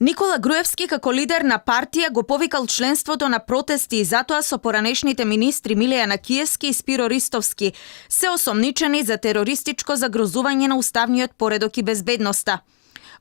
Никола Груевски како лидер на партија го повикал членството на протести и затоа со поранешните министри Милеја Накиевски и Спиро Ристовски се осомничени за терористичко загрозување на уставниот поредок и безбедноста.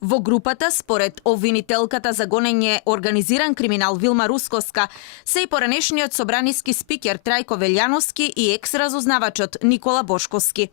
Во групата, според обвинителката за гонење организиран криминал Вилма Рускоска, се и поранешниот собраниски спикер Трајко Велјановски и екс-разузнавачот Никола Бошковски.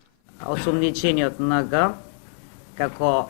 Осомничениот НГ, како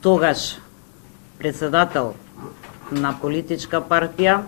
тогаш председател на политичка партија,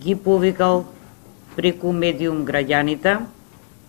ги повикал преку медиум граѓаните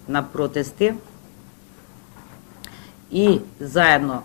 на протести и заедно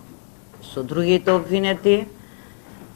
со другите обвинети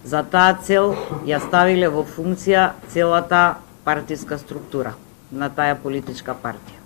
за таа цел ја ставиле во функција целата партиска структура на таа политичка партија.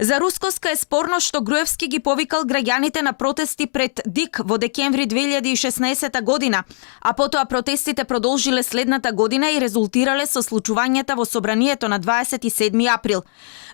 За Рускоска е спорно што Груевски ги повикал граѓаните на протести пред ДИК во декември 2016 година, а потоа протестите продолжиле следната година и резултирале со случувањата во собранието на 27 април.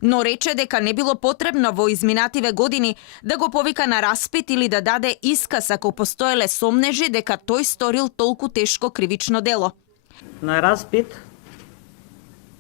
Но рече дека не било потребно во изминативе години да го повика на распит или да даде исказ ако постоеле сомнежи дека тој сторил толку тешко кривично дело. На распит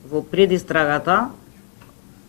во предистрагата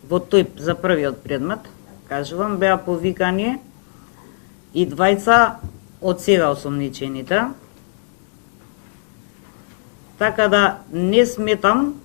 во тој за првиот предмет, кажувам, беа повикани и двајца од сега осомничените. Така да не сметам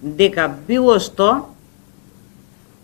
дека било што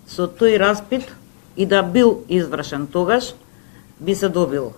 со тој распит и да бил извршен тогаш би се добило.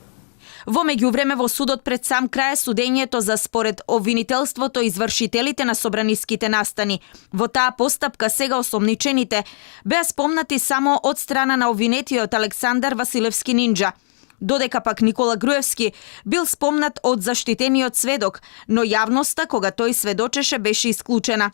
Во меѓувреме во судот пред сам крај судењето за според обвинителството извршителите на собраниските настани. Во таа постапка сега осомничените беа спомнати само од страна на обвинетиот Александар Василевски Нинџа, додека пак Никола Груевски бил спомнат од заштитениот сведок, но јавноста кога тој сведочеше беше исклучена.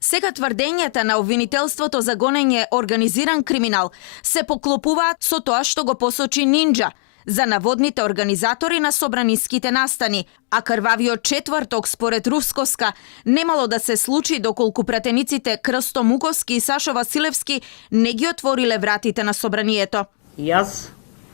Сега тврдењата на обвинителството за гонење организиран криминал се поклопуваат со тоа што го посочи Нинџа за наводните организатори на собраниските настани, а крвавиот четврток според Рускоска немало да се случи доколку пратениците Крсто Муковски и Сашо Василевски не ги отвориле вратите на собранието. Јас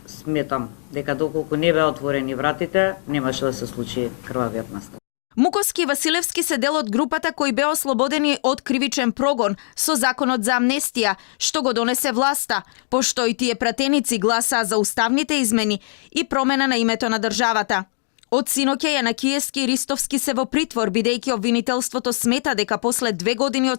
сметам дека доколку не беа отворени вратите, немаше да се случи крвавиот настан. Муковски и Василевски се дел од групата кои беа ослободени од кривичен прогон со законот за амнестија, што го донесе власта, пошто и тие пратеници гласаа за уставните измени и промена на името на државата. Од синоќа Јанакиевски и Ристовски се во притвор, бидејќи обвинителството смета дека после 2 години од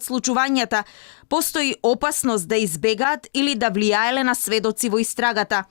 случувањата постои опасност да избегаат или да влијаеле на сведоци во истрагата.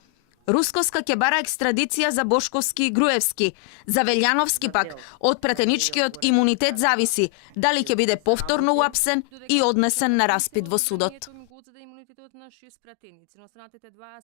Рускоска ќе бара екстрадиција за Бошковски и Груевски. За Велјановски пак, од пратеничкиот имунитет зависи дали ќе биде повторно уапсен и однесен на распит во судот.